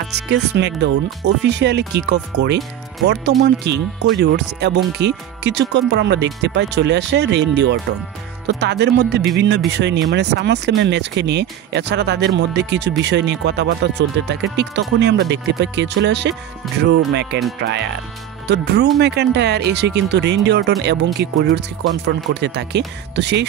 আজকে SmackDown officially kick off করে বর্তমান কিং কোডি রোডস এবং কি কিছুক্ষণ পর আমরা দেখতে পাই চলে আসে রেন্ডি অর্টন। তো তাদের মধ্যে বিভিন্ন বিষয় নিয়ে মানে সামারস্ল্যামের ম্যাচকে নিয়ে এছাড়া তাদের মধ্যে কিছু বিষয় নিয়ে কথাবার্তা চলতে থাকে। ঠিক তখনই আমরা দেখতে পাই কে চলে আসে, ড্রু ম্যাকইন্টায়ার। তো ড্রু ম্যাকইন্টায়ার এসে কিন্তু রেন্ডি অর্টন এবং কি কোডি রোডসকে কনফ্রন্ট করতে থাকে। তো সেই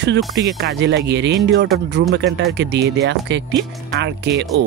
সুযোগটিকে কাজে লাগিয়ে রেন্ডি অর্টন ড্রু ম্যাকইন্টায়ারকে দিয়ে দেয় আজকে একটি RKO।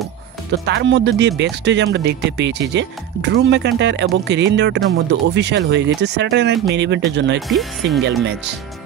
তো তার মধ্যে দিয়ে ব্যাকস্টেজ আমরা দেখতে পেয়েছি যে ড্রু ম্যাকইন্টায়ার এবং কি রেন্ডি অর্টনের মধ্যে অফিসিয়াল হয়ে গেছে স্যাটারডে নাইট মেইন ইভেন্টের জন্য একটি সিঙ্গেল ম্যাচ।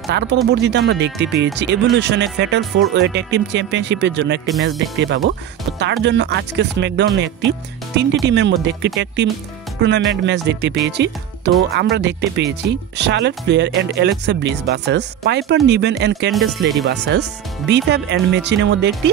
তার পরবর্তীতে আমরা দেখতে পেয়েছি এভলিউশনে ফ্যাটাল 4-ওয়ে ট্যাগ টিম চ্যাম্পিয়নশিপের জন্য একটি ম্যাচ দেখতে পাবো। তো তার জন্য আজকে স্ম্যাকডাউনে একটি 3টি টিমের মধ্যে একটি ট্যাগ টিম টুর্নামেন্ট ম্যাচ দেখতে পেয়েছি। তো আমরা দেখতে পেয়েছি Charlotte Flair and Alexa Bliss versus Piper Niven and Candice LeRae versus B5 and মেচিনের মধ্যে একটি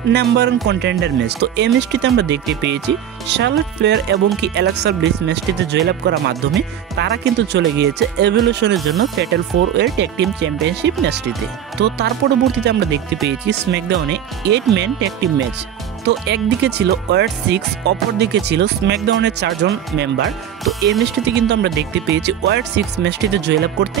নাম্বার 1 কন্টেন্ডার ম্যাচ। তো এই ম্যাচটিতে আমরা দেখতে পেয়েছি শার্লেট ফ্লেয়ার এবং কি অ্যালেক্সা ব্লিস ম্যাচটিতে জয়লাভ করার মাধ্যমে তারা কিন্তু চলে গিয়েছে এভলিউশনের জন্য ফ্যাটাল 4-ওয়ে ট্যাগ টিম চ্যাম্পিয়নশিপ ম্যাচটিতে। তো তার পরবর্তীতে আমরা দেখতে পেয়েছি স্ম্যাকডাউনে 8-ম্যান ট্যাগ টিম ম্যাচ। তো একদিকে ছিল ওয়ার্ড 6, অপরদিকে ছিল স্ম্যাকডাউনের 4 জন মেম্বার। তো এই ম্যাচটিতে কিন্তু আমরা দেখতে পেয়েছি ওয়ার্ড 6 ম্যাচটিতে জয়লাভ করতে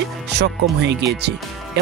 সক্ষম হয়ে গিয়েছে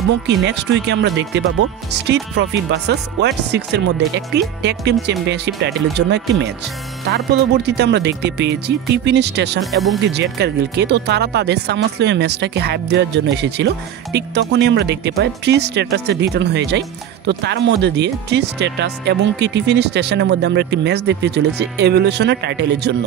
এবং কি নেক্সট উইকে আমরা দেখতে পাবো স্ট্রিট প্রফিট ভার্সেস ওয়ার্ড 6 এর মধ্যে একটি ট্যাগ টিম চ্যাম্পিয়নশিপ টাইটেলের জন্য একটি ম্যাচ। তার পরবর্তীতে আমরা দেখতে পেয়েছি টিফিনি স্টেশন এবং কি জেড কারগিলকে। তো তারা তাদের সামারস্ল্যামের ম্যাচটাকে হাইপ দেওয়ার জন্য এসেছিল। ঠিক তখনই আমরা দেখতে পাই ট্রি স্ট্যাটাসে রিটার্ন হয়ে যায়। তো তার মধ্যে দিয়ে ট্রি স্ট্যাটাস এবং কি টিফিনি স্টেশনের মধ্যে আমরা একটি ম্যাচ দেখতে চলেছি এভলিউশনের টাইটেলের জন্য।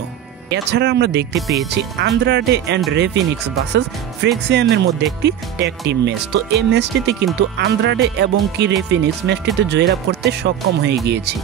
এছাড়া আমরা দেখতে পেয়েছি আন্দ্রাডে অ্যান্ড রে ফিনিক্স ভার্সেস ফ্রেক্সিয়ামের মধ্যে একটি ট্যাগ টিম ম্যাচ। তো এই ম্যাচটিতে কিন্তু আন্দ্রাডে এবং কি রে ফিনিক্স ম্যাচটিতে জয়লাভ করতে সক্ষম হয়ে গিয়েছি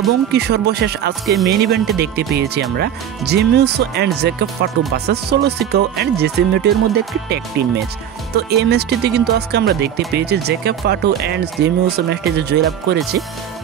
এবং কি সর্বশেষ আজকে মেইন ইভেন্টে দেখতে পেয়েছি আমরা Jimmy Uso and Jacob Fatu versus Solo Sikoa and জেসিমিউটের মধ্যে একটি ট্যাগ টিম ম্যাচ। তো এই ম্যাচটিতে কিন্তু আজকে আমরা দেখতে পেয়েছি জ্যাকব ফাটু অ্যান্ড জেমিউসো ম্যাচটিতে জয়লাভ করেছে,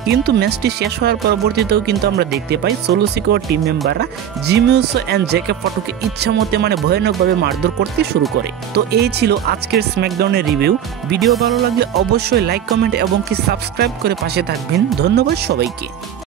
কিন্তু ম্যাচটি শেষ হওয়ার পরবর্তীতেও কিন্তু আমরা দেখতে পাই সোলো সিকাও টিম মেম্বাররা জিমিউসো অ্যান্ড জ্যাকব ফাটুকে ইচ্ছামতে মানে ভয়ানকভাবে মারধর করতে শুরু করে। তো এই ছিল আজকের স্ম্যাকডাউনের রিভিউ। ভিডিও ভালো লাগলে অবশ্যই লাইক, কমেন্ট এবং কি সাবস্ক্রাইব করে পাশে থাকবেন। ধন্যবাদ সবাইকে।